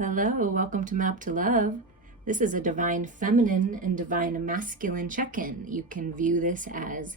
Hello, welcome to Map to Love. This is a divine feminine and divine masculine check-in. You can view this as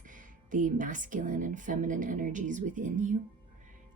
the masculine and feminine energies within you.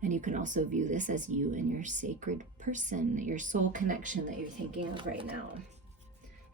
And you can also view this as you and your sacred person, your soul connection that you're thinking of right now.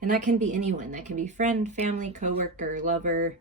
And that can be anyone. That can be friend, family, coworker, lover,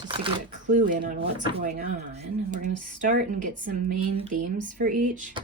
just to get a clue in on what's going on. We're going to start and get some main themes for each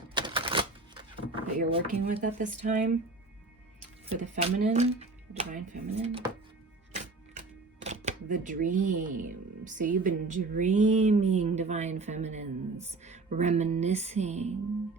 that you're working with at this time. For the feminine, divine feminine, the dream. So you've been dreaming, divine feminines, reminiscing,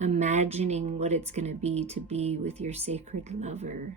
imagining what it's going to be with your sacred lover.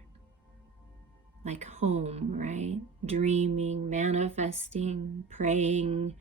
Like home, right? Dreaming, manifesting, praying.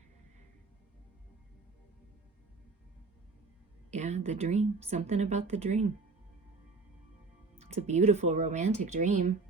Yeah, the dream. Something about the dream. It's a beautiful romantic dream.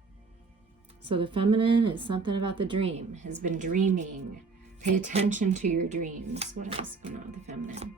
So the feminine is something about the dream. Has been dreaming. Pay attention to your dreams. What else is going on with the feminine?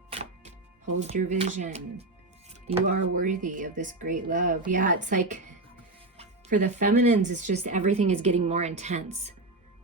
Hold your vision. You are worthy of this great love. Yeah, it's like for the feminines, it's just everything is getting more intense.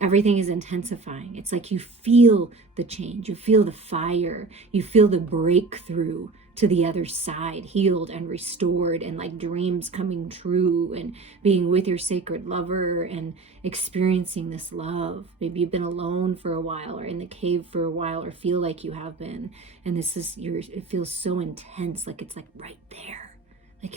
Everything is intensifying. It's like you feel the change. You feel the fire. You feel the breakthrough to the other side, healed and restored, and like dreams coming true, and being with your sacred lover and experiencing this love. Maybe you've been alone for a while, or in the cave for a while, or feel like you have been. And this is it feels so intense, like it's like right there, like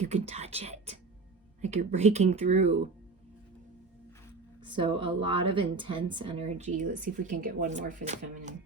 you can touch it, like you're breaking through. So a lot of intense energy. Let's see if we can get one more for the feminine.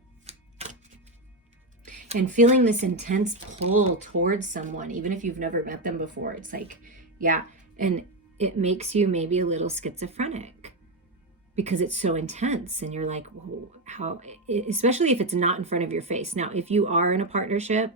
And feeling this intense pull towards someone, even if you've never met them before. It's like, yeah. And it makes you maybe a little schizophrenic because it's so intense. And you're like, whoa, how, especially if it's not in front of your face. Now, if you are in a partnership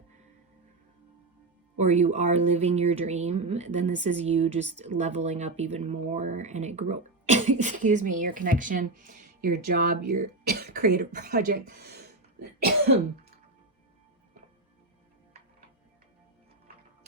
or you are living your dream, then this is you just leveling up even more, and it grows. Excuse me, your connection, your job, your creative project.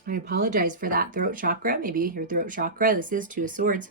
I apologize for that. Throat chakra, maybe your throat chakra. This is Two of Swords.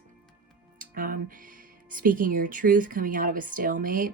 Speaking your truth, coming out of a stalemate.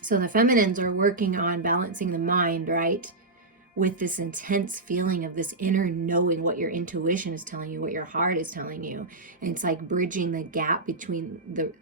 So the feminines are working on balancing the mind, right? With this intense feeling of this inner knowing, what your intuition is telling you, what your heart is telling you. And it's like bridging the gap between the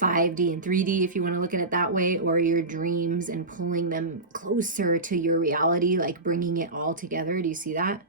5D and 3D, if you want to look at it that way, or your dreams, and pulling them closer to your reality, like bringing it all together. Do you see that?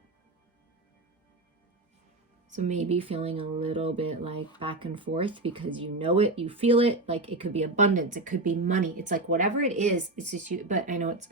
So maybe feeling a little bit like back and forth because you know it, you feel it. Like it could be abundance, it could be money. It's like whatever it is, it's just you. But I know it's,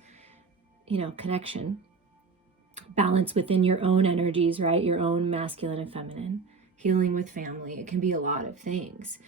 connection, balance within your own energies, right? Your own masculine and feminine, healing with family. It can be a lot of things.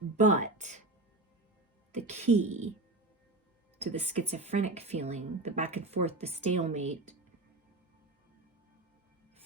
But the key to the schizophrenic feeling, the back and forth, the stalemate,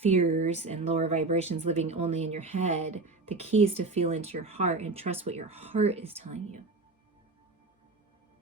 fears and lower vibrations living only in your head, the key is to feel into your heart and trust what your heart is telling you.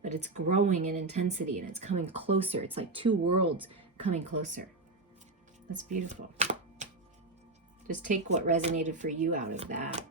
But it's growing in intensity and it's coming closer. It's like two worlds coming closer. That's beautiful. Just take what resonated for you out of that.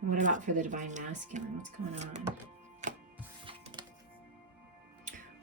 And what about for the divine masculine? What's going on?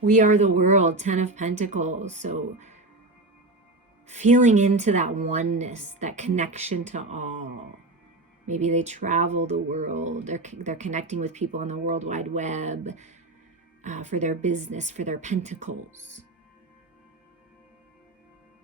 We are the world, 10 of Pentacles. So feeling into that oneness, that connection to all. Maybe they travel the world. They're connecting with people on the World Wide Web for their business, for their pentacles.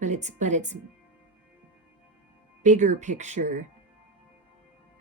But it's bigger picture.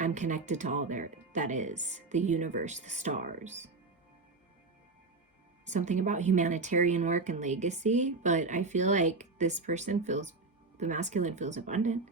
I'm connected to all there that is, the universe, the stars. Something about humanitarian work and legacy, but I feel like this person the masculine feels abundant.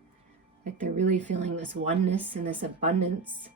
Like they're really feeling this oneness and this abundance,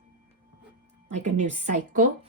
like a new cycle,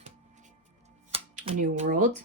a new world.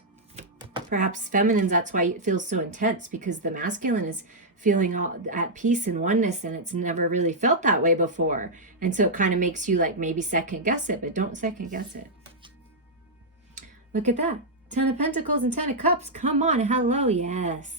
Perhaps feminines, that's why it feels so intense, because the masculine is feeling all at peace and oneness, and it's never really felt that way before. And so it kind of makes you like maybe second guess it, but don't second guess it. Look at that. Ten of Pentacles and Ten of Cups. Come on. Hello. Yes.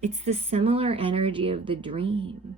It's the similar energy of the dream.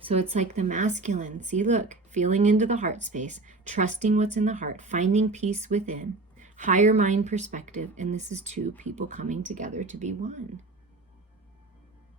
So it's like the masculine. See, look, feeling into the heart space, trusting what's in the heart, finding peace within, higher mind perspective. And this is two people coming together to be one.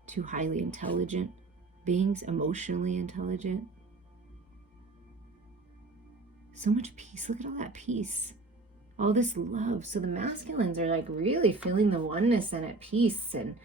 Two highly intelligent beings, emotionally intelligent. So much peace. Look at all that peace. All this love. So the masculines are like really feeling the oneness and at peace and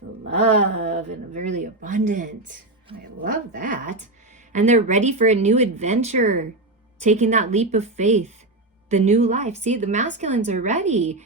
the love and really abundant. I love that. And they're ready for a new adventure, taking that leap of faith, the new life. See, the masculines are ready.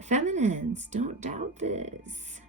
Feminines, don't doubt this.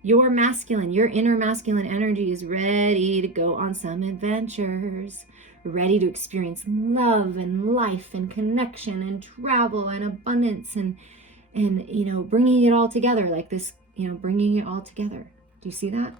Your masculine, your inner masculine energy is ready to go on some adventures, ready to experience love and life and connection and travel and abundance and bringing it all together like this, bringing it all together. Do you see that?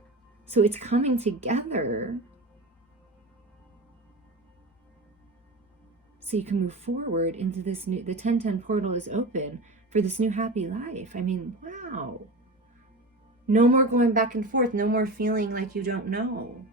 So it's coming together so you can move forward into this new, the 1010 portal is open for this new happy life. I mean, wow. No more going back and forth. No more feeling like you don't know.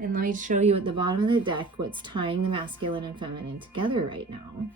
And let me show you at the bottom of the deck what's tying the masculine and feminine together right now.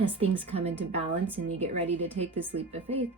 As things come into balance and you get ready to take this leap of faith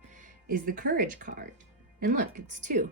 is the courage card. And look, it's two.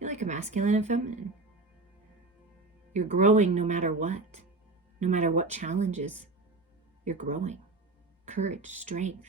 You're like a masculine and feminine. You're growing no matter what challenges. You're growing. Courage, strength.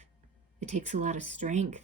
It takes a lot of strength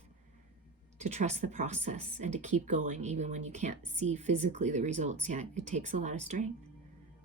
to trust the process and to keep going even when you can't see physically the results yet. It takes a lot of strength,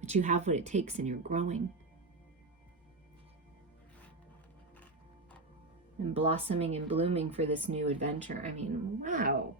but you have what it takes and you're growing and blossoming and blooming for this new adventure. I mean, wow.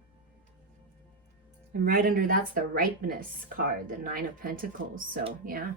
And right under that's the ripeness card, the 9 of Pentacles. So yeah,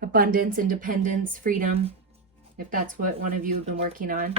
abundance, independence, freedom, if that's what one of you have been working on.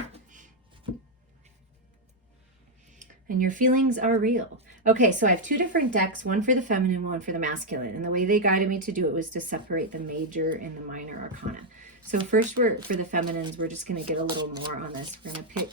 And your feelings are real. Okay, so I have two different decks, one for the feminine, one for the masculine. And the way they guided me to do it was to separate the major and the minor arcana. So first, for the feminines, we're just going to get a little more on this. We're going to pick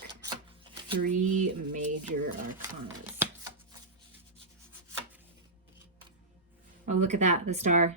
3 major arcanas. Oh, look at that, the star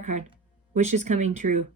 card. Wishes coming true,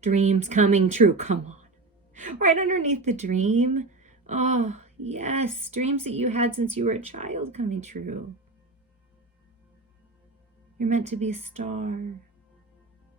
dreams coming true. Come on. Right underneath the dream. Oh, yes, dreams that you had since you were a child coming true. You're meant to be a star.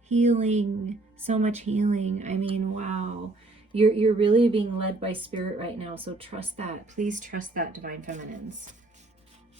Healing, so much healing. I mean, wow. You're really being led by spirit right now, so trust that. Please trust that, Divine Feminines.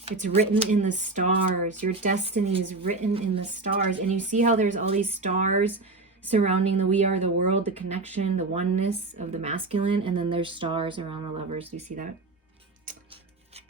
It's written in the stars. Your destiny is written in the stars. And you see how there's all these stars surrounding the we are the world, the connection, the oneness of the masculine, and then there's stars around the lovers. Do you see that?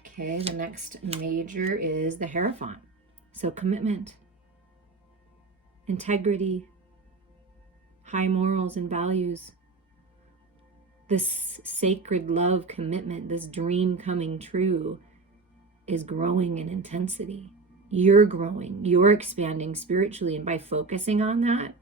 Okay, the next major is the Heraphon. So commitment, integrity, high morals and values, this sacred love commitment, this dream coming true is growing in intensity. You're growing, you're expanding spiritually, and by focusing on that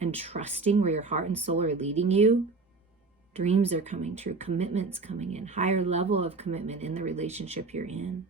and trusting where your heart and soul are leading you, dreams are coming true, commitments coming in, higher level of commitment in the relationship you're in.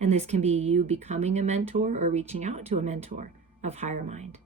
And this can be you becoming a mentor or reaching out to a mentor of higher mind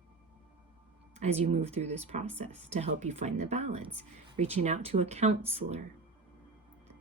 as you move through this process to help you find the balance, reaching out to a counselor,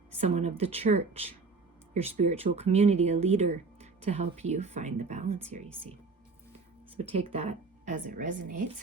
someone of the church, your spiritual community, a leader, to help you find the balance here, you see. So take that as it resonates.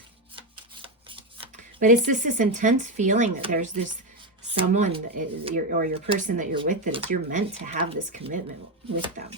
But it's just this intense feeling that there's this someone that is, or your person that you're with, that you're meant to have this commitment with them.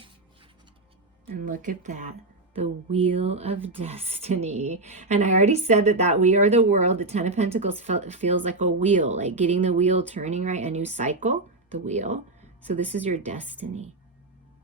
And look at that, the Wheel of Destiny. And I already said that we are the world. The 10 of Pentacles feels like a wheel, like getting the wheel turning, right? A new cycle, the wheel. So this is your destiny.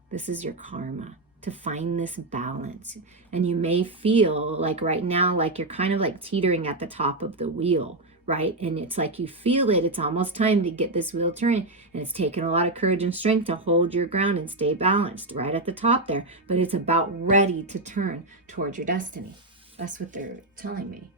This is your karma, to find this balance. And you may feel like right now, like you're kind of like teetering at the top of the wheel, right? And it's like you feel it. It's almost time to get this wheel turning. And it's taken a lot of courage and strength to hold your ground and stay balanced right at the top there. But it's about ready to turn towards your destiny. That's what they're telling me.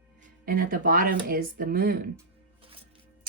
And at the bottom is the moon.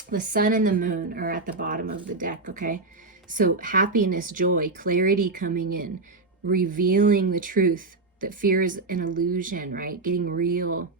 The sun and the moon are at the bottom of the deck, okay? So happiness, joy, clarity coming in, revealing the truth that fear is an illusion, right? Getting real,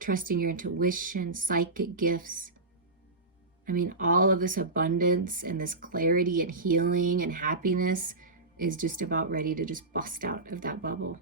trusting your intuition, psychic gifts. I mean, all of this abundance and this clarity and healing and happiness is just about ready to just bust out of that bubble.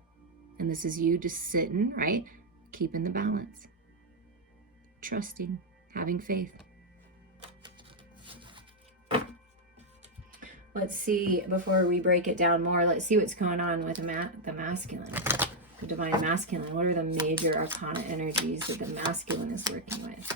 And this is you just sitting, right? Keeping the balance, trusting, having faith. Let's see, before we break it down more, let's see what's going on with the masculine, the divine masculine. What are the major arcana energies that the masculine is working with?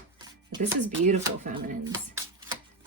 But this is beautiful, feminines.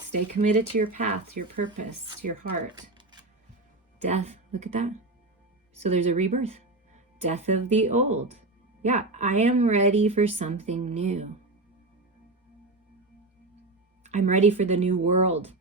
Stay committed to your path, to your purpose, to your heart. Death, look at that. So there's a rebirth. Death of the old. Yeah, I am ready for something new. I'm ready for the new world,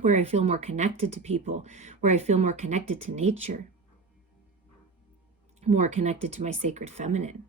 where I feel more connected to people, where I feel more connected to nature, more connected to my sacred feminine.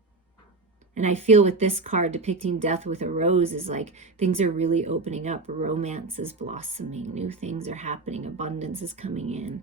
And I feel with this card depicting death with a rose is like things are really opening up. Romance is blossoming. New things are happening. Abundance is coming in.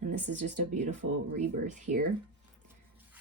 And this is just a beautiful rebirth here.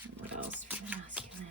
And what else for the masculine?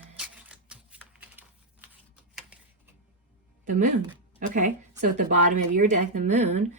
The moon. Okay, so at the bottom of your deck, the moon,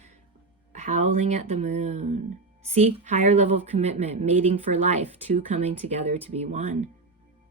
howling at the moon. See, higher level of commitment, mating for life, two coming together to be one.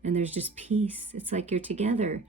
And there's just peace. It's like you're together.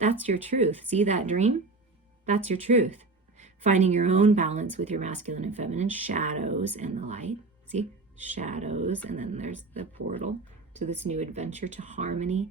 That's your truth. See that dream? That's your truth. Finding your own balance with your masculine and feminine, shadows and the light. See, shadows, and then there's the portal to this new adventure, to harmony.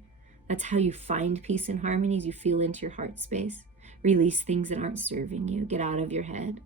That's how you find peace and harmony, as you feel into your heart space. Release things that aren't serving you. Get out of your head.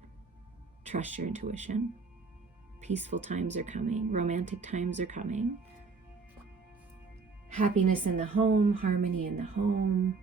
Trust your intuition. Peaceful times are coming. Romantic times are coming. Happiness in the home, harmony in the home,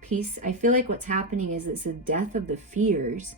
peace. I feel like what's happening is it's a death of the fears,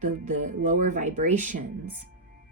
the lower vibrations,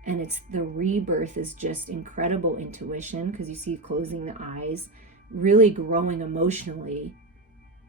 and it's the rebirth is just incredible intuition, because you see closing the eyes, really growing emotionally,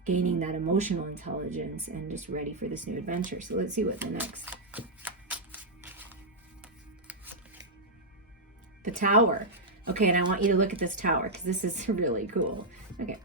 gaining that emotional intelligence, and just ready for this new adventure. So let's see what the next. The Tower. Okay, and I want you to look at this tower, because this is really cool. Okay,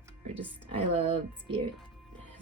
I love Spirit.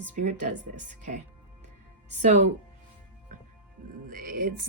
Spirit does this, okay. So,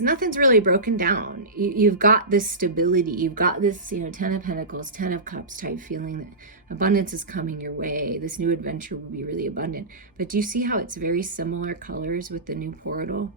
nothing's really broken down. You've got this stability. You've got this, 10 of Pentacles, 10 of Cups type feeling that abundance is coming your way. This new adventure will be really abundant. But do you see how it's very similar colors with the new portal?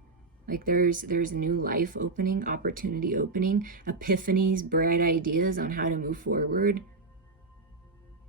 Like there's new life opening, opportunity opening, epiphanies, bright ideas on how to move forward.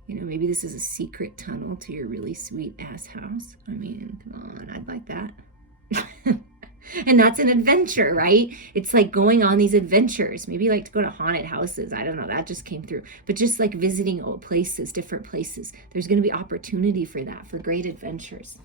Maybe this is a secret tunnel to your really sweet ass house. I mean, come on, I'd like that. And that's an adventure, right? It's like going on these adventures. Maybe you like to go to haunted houses. I don't know, that just came through. But just like visiting old places, different places. There's going to be opportunity for that, for great adventures.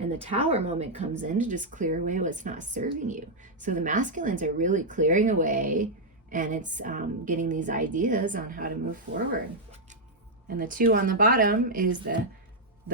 And the Tower moment comes in to just clear away what's not serving you. So the masculines are really clearing away, and it's getting these ideas on how to move forward. And the 2 on the bottom is the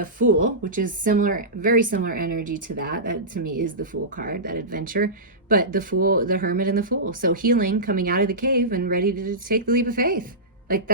Fool, which is similar, very similar energy to that. That to me is the Fool card, that adventure. But the Fool, the Hermit and the Fool. So healing, coming out of the cave and ready to take the leap of faith. Like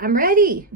I'm ready.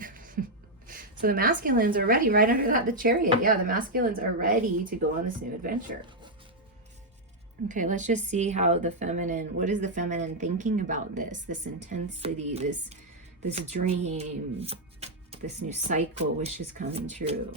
So the masculines are ready. Right under that, the Chariot. Yeah, the masculines are ready to go on this new adventure. Okay, let's just see how the feminine, what is the feminine thinking about this intensity, this dream, this new cycle, wishes coming true.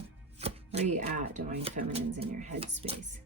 Where are you at, divine feminines, in your headspace?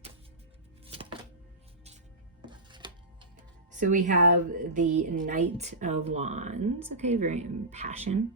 So we have the Knight of Wands. Okay, very passion.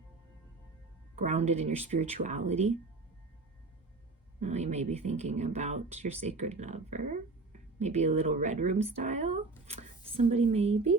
Grounded in your spirituality. Well, you may be thinking about your sacred lover. Maybe a little Red Room style. Somebody maybe.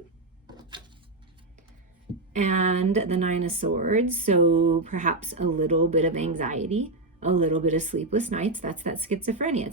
And the 9 of Swords. So perhaps a little bit of anxiety, a little bit of sleepless nights. That's that schizophrenia.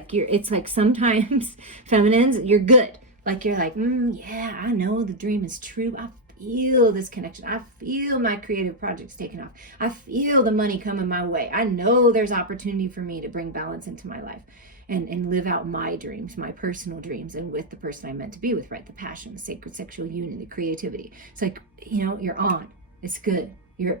It's like sometimes feminines, you're good. Like you're like, yeah, I know the dream is true. feel this connection. I feel my creative projects taking off. I feel the money coming my way. I know there's opportunity for me to bring balance into my life and live out my dreams, my personal dreams, and with the person I'm meant to be with, right? The passion, the sacred sexual union, the creativity. It's like, you're on. It's good. You're at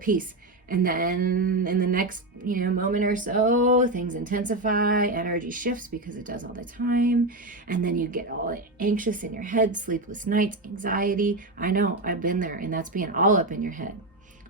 peace. And then in the next, moment or so, things intensify, energy shifts because it does all the time. And then you get all anxious in your head, sleepless nights, anxiety. I know, I've been there, and that's being all up in your head.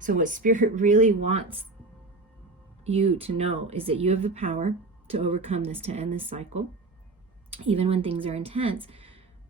So what Spirit really wants you to know is that you have the power to overcome this, to end this cycle. Even when things are intense,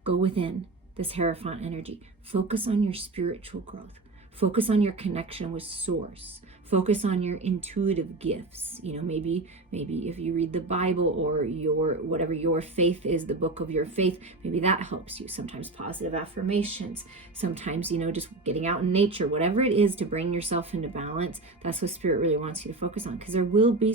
go within this Heraphon energy. Focus on your spiritual growth. Focus on your connection with Source. Focus on your intuitive gifts. Maybe if you read the Bible or whatever your faith is, the book of your faith, maybe that helps you. Sometimes positive affirmations, sometimes, just getting out in nature, whatever it is to bring yourself into balance. That's what Spirit really wants you to focus on, because there will be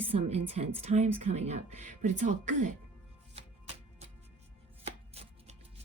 some intense times coming up, but it's all good.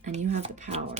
And you have the power.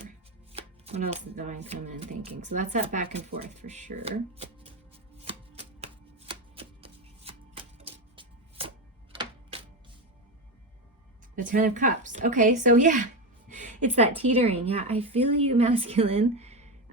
What else is Divine Feminine thinking? So that's that back and forth for sure. The Ten of Cups. Okay, so yeah, it's that teetering. Yeah, I feel you, masculine.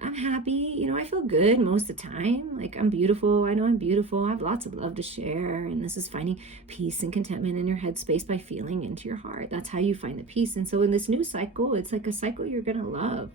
I'm happy. I feel good most of the time. Like, I'm beautiful. I know I'm beautiful. I have lots of love to share. And this is finding peace and contentment in your headspace by feeling into your heart. That's how you find the peace. And so in this new cycle, it's like a cycle you're going to love.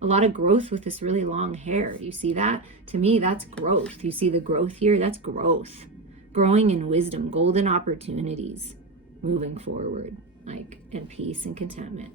A lot of growth with this really long hair. Do you see that? To me, that's growth. You see the growth here? That's growth. Growing in wisdom, golden opportunities, moving forward, like in peace and contentment.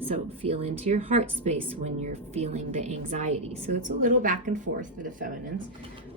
So feel into your heart space when you're feeling the anxiety. So it's a little back and forth for the feminines.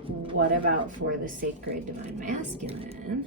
What about for the sacred divine masculine?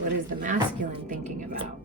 What is the masculine thinking about?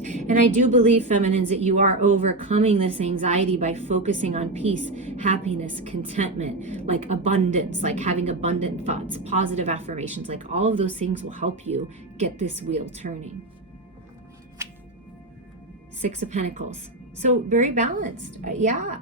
And I do believe, feminines, that you are overcoming this anxiety by focusing on peace, happiness, contentment, like abundance, like having abundant thoughts, positive affirmations, like all of those things will help you get this wheel turning. Six of Pentacles. So very balanced. Yeah.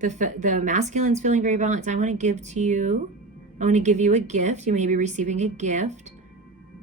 The masculine's feeling very balanced. I want to give you a gift. You may be receiving a gift.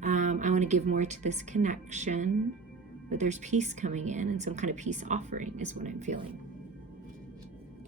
I want to give more to this connection. But there's peace coming in, and some kind of peace offering is what I'm feeling.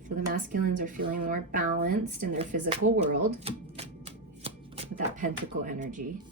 So the masculines are feeling more balanced in their physical world with that pentacle energy.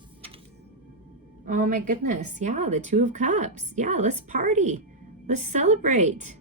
Oh my goodness. Yeah, the Two of Cups. Yeah, let's party. Let's celebrate.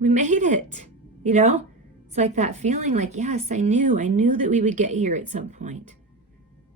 We made it. It's like that feeling like, yes, I knew that we would get here at some point.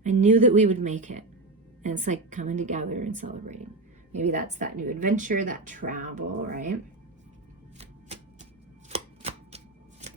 I knew that we would make it. And it's like coming together and celebrating. Maybe that's that new adventure, that travel, right?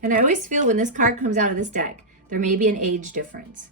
And I always feel when this card comes out of this deck, there may be an age difference,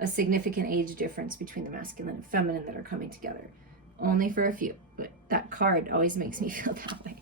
a significant age difference between the masculine and feminine that are coming together. Only for a few, but that card always makes me feel that way.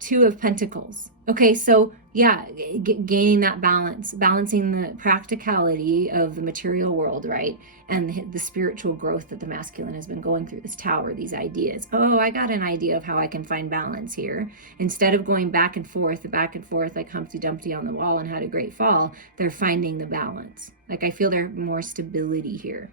Two of Pentacles. Okay, so yeah, gaining that balance, balancing the practicality of the material world, right? And the spiritual growth that the masculine has been going through, this tower, these ideas. Oh, I got an idea of how I can find balance here. Instead of going back and forth like Humpty Dumpty on the wall and had a great fall, they're finding the balance. Like, I feel there's more stability here.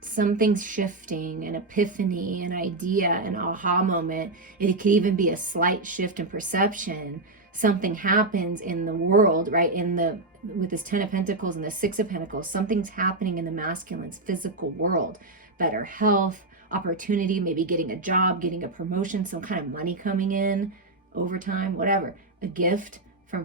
Something's shifting, an epiphany, an idea, an aha moment. It could even be a slight shift in perception. Something happens in the world, right? With this Ten of Pentacles and the Six of Pentacles, something's happening in the masculine's physical world. Better health, opportunity, maybe getting a job, getting a promotion, some kind of money coming in, overtime, whatever. A gift from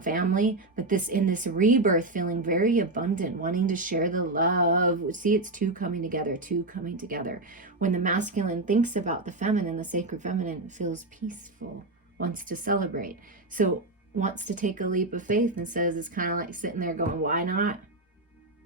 family, but in this rebirth, feeling very abundant, wanting to share the love. See, it's two coming together. When the masculine thinks about the feminine, the sacred feminine, feels peaceful, wants to celebrate. So wants to take a leap of faith and says, it's kind of like sitting there going, why not?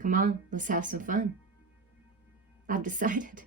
Come on, let's have some fun. I've decided.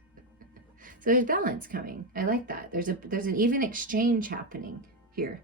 So there's balance coming. I like that. There's an even exchange happening here.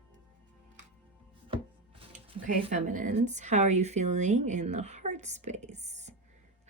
Okay, feminines, how are you feeling in the heart space?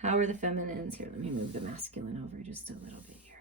How are the feminines? Here, let me move the masculine over just a little bit here.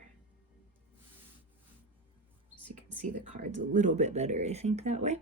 So you can see the cards a little bit better, I think, that way.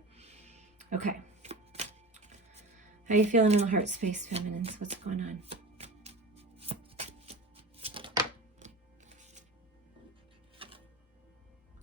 Okay. How are you feeling in the heart space, feminines? What's going on?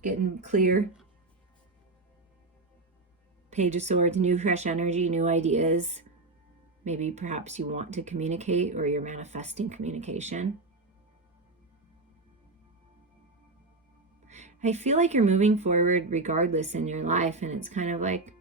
Getting clear. Page of Swords, new fresh energy, new ideas. Maybe perhaps you want to communicate or you're manifesting communication. I feel like you're moving forward regardless in your life, and it's kind of like,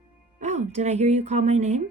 oh, did I hear you call my name?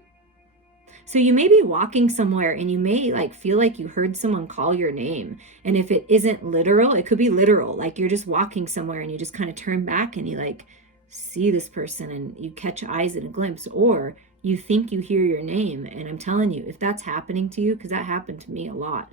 So you may be walking somewhere and you may like feel like you heard someone call your name. And if it isn't literal, it could be literal. Like you're just walking somewhere and you just kind of turn back and you like see this person and you catch eyes in a glimpse, or you think you hear your name. And I'm telling you, if that's happening to you, because that happened to me a lot,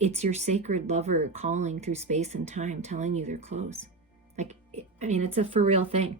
it's your sacred lover calling through space and time, telling you they're close. Like, I mean, it's a for real thing.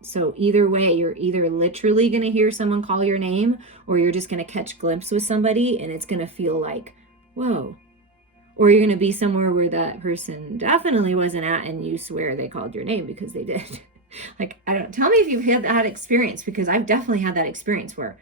So either way, you're either literally going to hear someone call your name, or you're just going to catch a glimpse with somebody and it's going to feel like, whoa. Or you're going to be somewhere where that person definitely wasn't at and you swear they called your name because they did. Like, I don't, tell me if you've had that experience, because I've definitely had that experience where,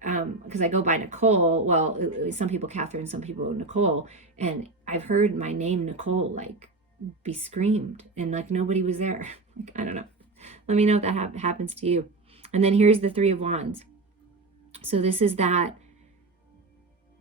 because I go by Nichole, well, some people Katherine, some people Nichole, and I've heard my name Nichole like be screamed and like nobody was there. Like, I don't know. Let me know if that happens to you. And then here's the Three of Wands. So this is that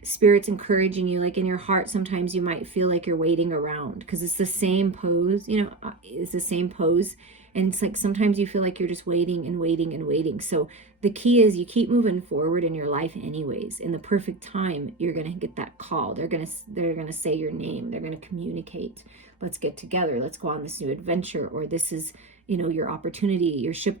Spirit's encouraging you. Like in your heart, sometimes you might feel like you're waiting around because it's the same pose, you know, it's the same pose. And it's like sometimes you feel like you're just waiting and waiting and waiting. So the key is you keep moving forward in your life anyways. In the perfect time, you're going to get that call. They're going to say your name. They're going to communicate. Let's get together. Let's go on this new adventure. Or this is, you know, your opportunity, your ship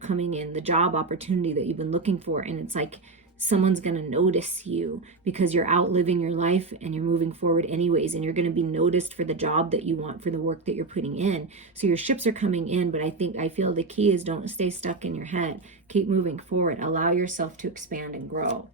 coming in, the job opportunity that you've been looking for. And it's like someone's going to notice you because you're out living your life and you're moving forward anyways. And you're going to be noticed for the job that you want, for the work that you're putting in. So your ships are coming in. But I feel the key is don't stay stuck in your head. Keep moving forward. Allow yourself to expand and grow.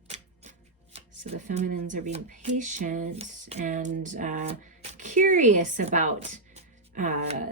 So the feminines are being patient and curious about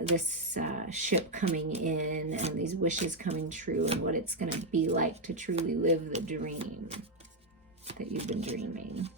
this ship coming in and these wishes coming true and what it's going to be like to truly live the dream that you've been dreaming.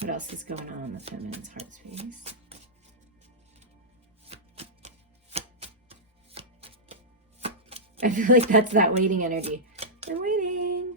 What else is going on in the feminine's heart space? I feel like that's that waiting energy. I'm waiting.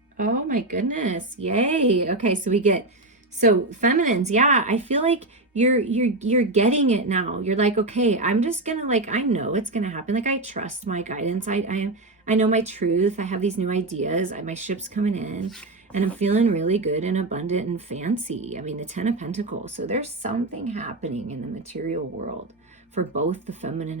Oh my goodness. Yay. Okay, so we get, so feminines, yeah, I feel like you're getting it now. You're like, okay, I'm just gonna, like, I know it's gonna happen. Like, I trust my guidance. I know my truth. I have these new ideas. My ship's coming in and I'm feeling really good and abundant and fancy. I mean, the 10 of Pentacles. So there's something happening in the material world for both the feminine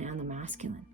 and the masculine.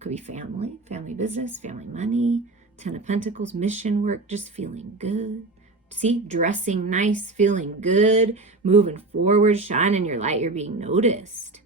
Could be family business, family money, 10 of Pentacles, mission work, just feeling good. See, dressing nice, feeling good, moving forward, shining your light, you're being noticed.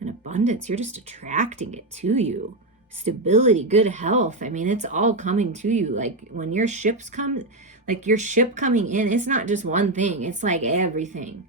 And abundance, you're just attracting it to you. Stability, good health. I mean, it's all coming to you. Like when your ships come, like your ship coming in, it's not just one thing. It's like everything.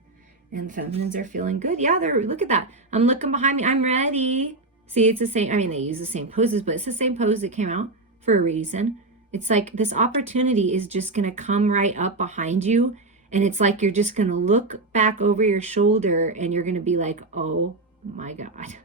And feminines are feeling good. Yeah, look at that. I'm looking behind me. I'm ready. See, it's the same. I mean, they use the same poses, but it's the same pose that came out for a reason. It's like this opportunity is just going to come right up behind you. And it's like you're just going to look back over your shoulder and you're going to be like, oh my God,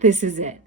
this is it.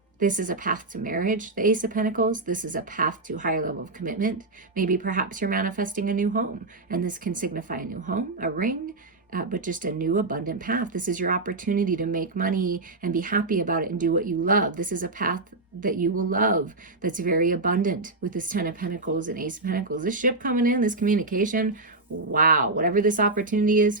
This is a path to marriage, the Ace of Pentacles. This is a path to a higher level of commitment. Maybe perhaps you're manifesting a new home, and this can signify a new home, a ring, but just a new abundant path. This is your opportunity to make money and be happy about it and do what you love. This is a path that you will love that's very abundant with this 10 of Pentacles and Ace of Pentacles. This ship coming in, this communication, wow, whatever this opportunity is,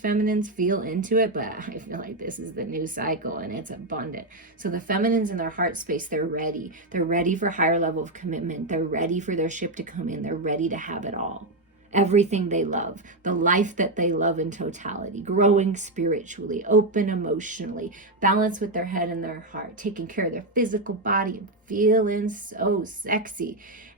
feminines, feel into it. But I feel like this is the new cycle and it's abundant. So the feminines in their heart space, they're ready. They're ready for higher level of commitment. They're ready for their ship to come in. They're ready to have it all. everything they love, the life that they love in totality, growing spiritually, open emotionally, balanced with their head and their heart, taking care of their physical body and feeling so sexy,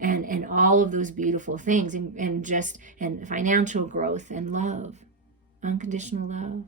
and all of those beautiful things, and financial growth and love, unconditional love,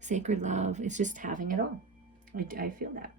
sacred love. It's just having it all. I feel that.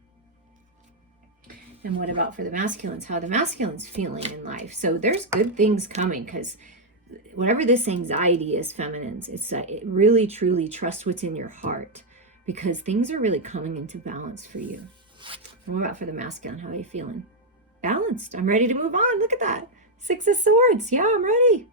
And what about for the masculines? How the masculines feeling in life? So there's good things coming, because whatever this anxiety is, feminines, it's it really truly trust what's in your heart, because things are really coming into balance for you. And what about for the masculine? How are they feeling? Balanced. I'm ready to move on. Look at that. 6 of Swords. Yeah, I'm ready.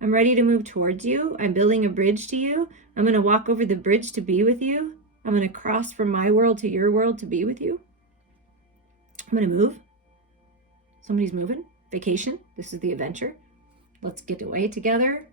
I'm ready to move towards you. I'm building a bridge to you. I'm going to walk over the bridge to be with you. I'm going to cross from my world to your world to be with you. I'm going to move. Somebody's moving. Vacation. This is the adventure. Let's get away together.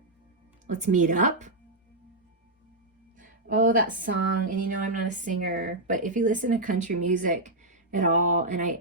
Let's meet up. Oh, that song. And you know, I'm not a singer, but if you listen to country music at all, and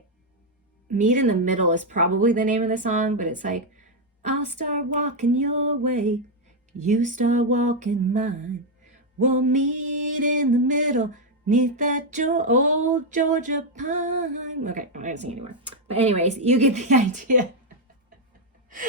Meet in the Middle is probably the name of the song, but it's like, I'll start walking your way. You start walking mine. We'll meet in the middle, neath that old Georgia pine. Okay, I'm not gonna sing anymore. But anyways, you get the idea.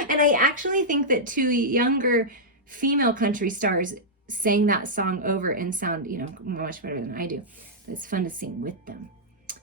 And I actually think that 2 younger female country stars sang that song over and sound, you know, much better than I do. But it's fun to sing with them.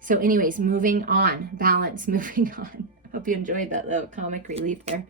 So anyways, moving on. Balance, moving on. Hope you enjoyed that little comic relief there.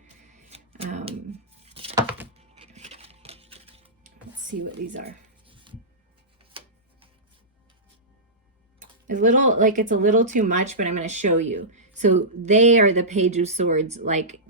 Let's see what these are. It's a little too much, but I'm going to show you. So they are the Page of Swords, like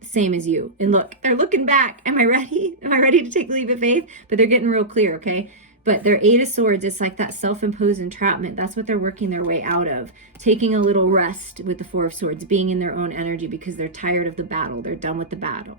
same as you. And look, they're looking back. Am I ready? Am I ready to take the leap of faith? But they're getting real clear, okay? But their 8 of Swords, it's like that self-imposed entrapment. That's what they're working their way out of. Taking a little rest with the 4 of Swords, being in their own energy because they're tired of the battle. They're done with the battle.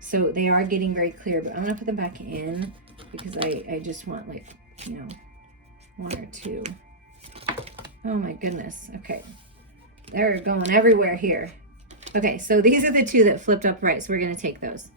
So they are getting very clear, but I'm going to put them back in because I just want, like, you know, 1 or 2. Oh my goodness. Okay. They're going everywhere here. Okay, so these are the 2 that flipped upright, so we're going to take those.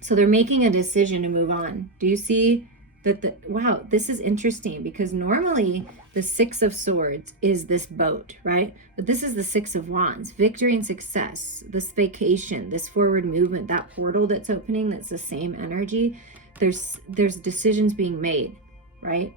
So they're making a decision to move on. Do you see that? Wow, this is interesting, because normally the 6 of Swords is this boat, right? But this is the 6 of Wands, victory and success, this vacation, this forward movement, that portal that's opening, that's the same energy. There's decisions being made, right?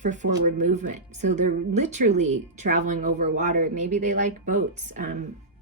For forward movement. So they're literally traveling over water. Maybe they like boats,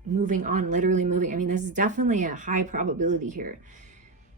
moving on, literally moving. I mean, this is definitely a high probability here,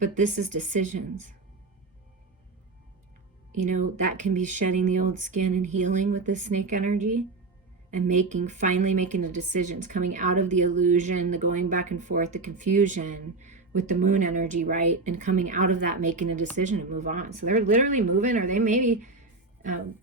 but this is decisions. You know, that can be shedding the old skin and healing with the snake energy, and finally making the decisions, coming out of the illusion, the going back and forth, the confusion with the moon energy, right? And coming out of that, making a decision to move on. So they're literally moving, or they maybe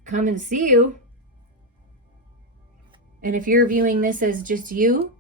come and see you. And if you're viewing this as just you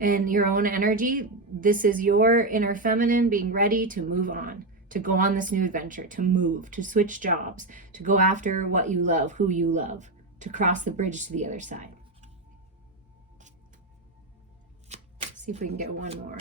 and your own energy, this is your inner feminine being ready to move on, to go on this new adventure, to move, to switch jobs, to go after what you love, who you love, to cross the bridge to the other side. Let's see if we can get one more.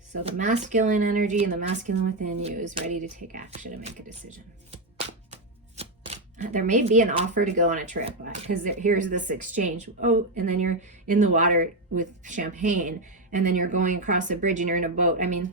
So the masculine energy and the masculine within you is ready to take action and make a decision. There may be an offer to go on a trip, because here's this exchange. Oh, and then you're in the water with champagne, and then you're going across a bridge and you're in a boat. I mean,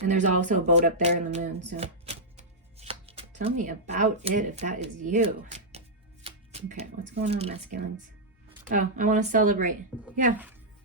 and there's also a boat up there in the moon. So tell me about it if that is you. Okay, what's going on, masculines? Oh, I want to celebrate. Yeah,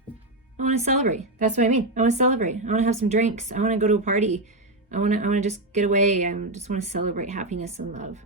I want to celebrate. That's what I mean. I want to celebrate. I want to have some drinks. I want to go to a party. I want to just get away. I just want to celebrate happiness and love.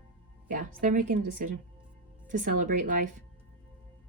Yeah, so they're making a decision to celebrate life,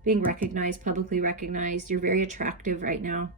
being recognized, publicly recognized. You're very attractive right now.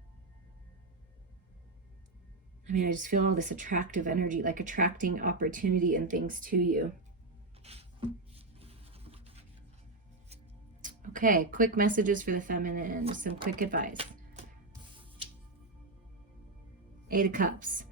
I mean, I just feel all this attractive energy, like attracting opportunity and things to you. Okay, quick messages for the feminine, some quick advice. 8 of Cups.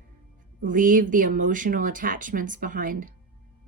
Leave the emotional attachments behind.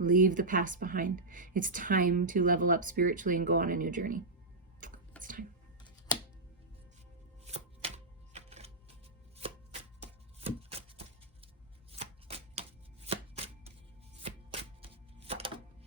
Leave the past behind. It's time to level up spiritually and go on a new journey. It's time.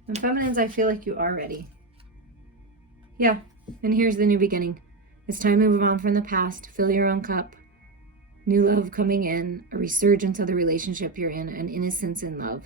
And feminines, I feel like you are ready. Yeah, and here's the new beginning. It's time to move on from the past, fill your own cup, new love coming in, a resurgence of the relationship you're in, an innocence in love,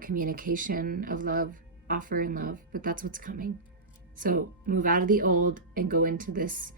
communication of love, offer in love, but that's what's coming. So move out of the old and go into this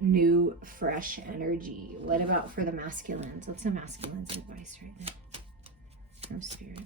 new, fresh energy. What about for the masculines? What's the masculine's advice right now from Spirit?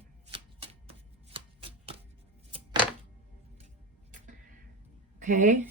Okay.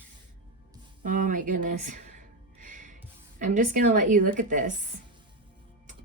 Oh my goodness. I'm just going to let you look at this.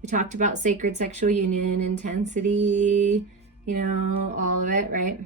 We talked about sacred sexual union, intensity, all of it, right?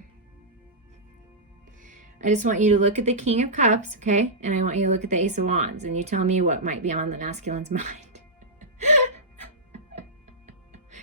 I just want you to look at the King of Cups, okay? And I want you to look at the Ace of Wands, and you tell me what might be on the masculine's mind.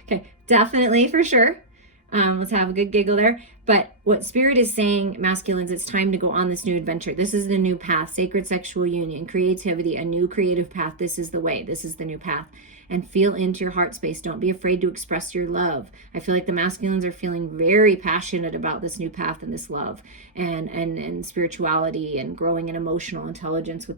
Okay, definitely, for sure. Let's have a good giggle there. But what Spirit is saying, masculines, it's time to go on this new adventure. This is the new path, sacred sexual union, creativity, a new creative path. This is the way. This is the new path. And feel into your heart space. Don't be afraid to express your love. I feel like the masculines are feeling very passionate about this new path and this love and spirituality and growing in emotional intelligence with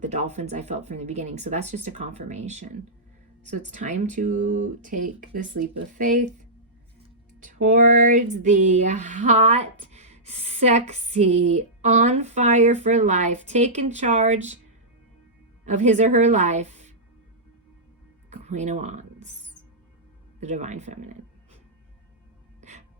the dolphins I felt from the beginning. So that's just a confirmation. So it's time to take this leap of faith towards the hot, sexy, on fire for life, taking charge of his or her life, Queen of Wands, the Divine Feminine.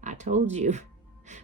I told you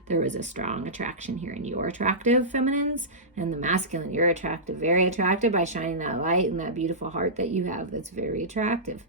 there was a strong attraction here, and you're attractive, feminines, and the masculine, you're attractive, very attractive by shining that light and that beautiful heart that you have that's very attractive.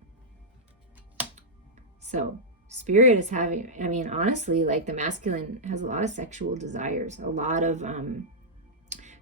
So Spirit is having, honestly, like the masculine has a lot of sexual desires, a lot of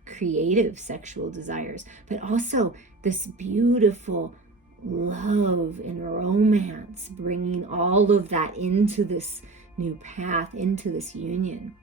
creative sexual desires, but also this beautiful love and romance, bringing all of that into this new path, into this union.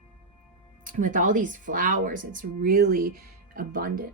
With all these flowers, it's really abundant,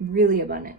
really abundant.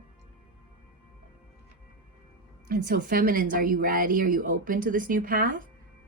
And so feminines, are you ready? Are you open to this new path?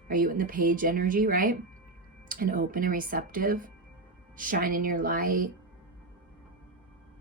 Are you in the page energy, right? And open and receptive, shine in your light.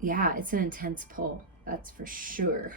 Yeah, it's an intense pull, that's for sure.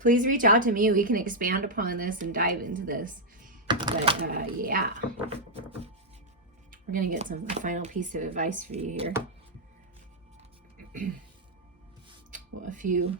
Please reach out to me. We can expand upon this and dive into this. But yeah, we're going to get some final piece of advice for you here. Well, a few.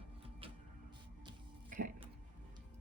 Okay.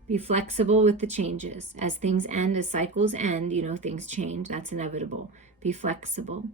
Be flexible with the changes. As things end, as cycles end, things change. That's inevitable. Be flexible.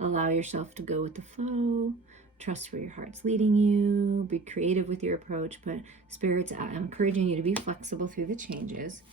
Allow yourself to go with the flow. Trust where your heart's leading you. Be creative with your approach. But Spirit's encouraging you to be flexible through the changes.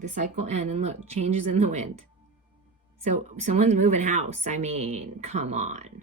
The cycle end, and look, changes in the wind. So someone's moving house. Come on.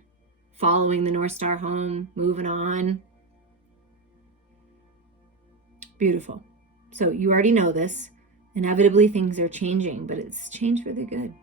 Following the North Star home, moving on. Beautiful. So you already know this. Inevitably things are changing, but it's change for the good.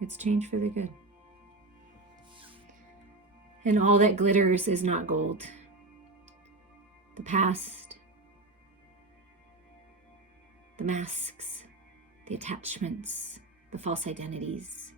It's change for the good. And all that glitters is not gold. The past, the masks, the attachments, the false identities.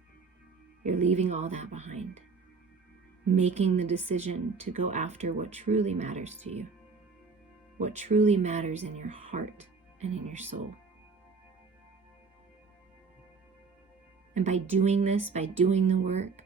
You're leaving all that behind. Making the decision to go after what truly matters to you. What truly matters in your heart and in your soul. And by doing this, by doing the work,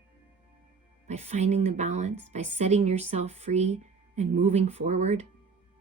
by finding the balance, by setting yourself free and moving forward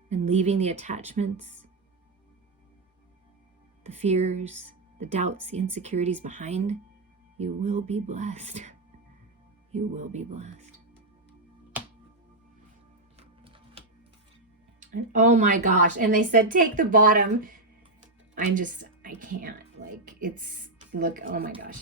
and leaving the attachments, the fears, the doubts, the insecurities behind, you will be blessed. You will be blessed. And oh my gosh, and they said, take the bottom. I can't, look, oh my gosh.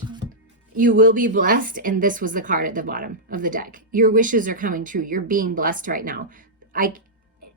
You will be blessed, and this was the card at the bottom of the deck. Your wishes are coming true. You're being blessed right now.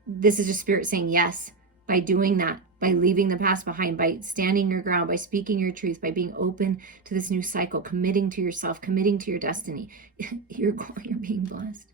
This is just Spirit saying yes. By doing that, by leaving the past behind, by standing your ground, by speaking your truth, by being open to this new cycle, committing to yourself, committing to your destiny, you're being blessed.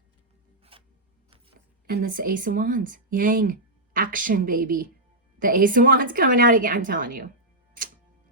And this Ace of Wands, Yang, action, baby. The Ace of Wands coming out again. I'm telling you.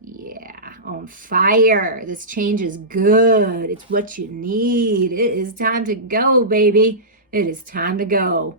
Yeah. on fire. This change is good. It's what you need. It is time to go, baby. It is time to go.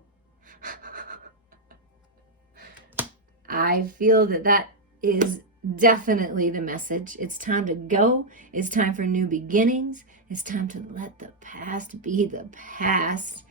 I feel that is definitely the message. It's time to go. It's time for new beginnings. It's time to let the past be the past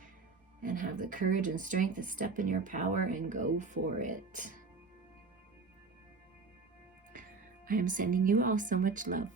and have the courage and strength to step in your power and go for it. I am sending you all so much love.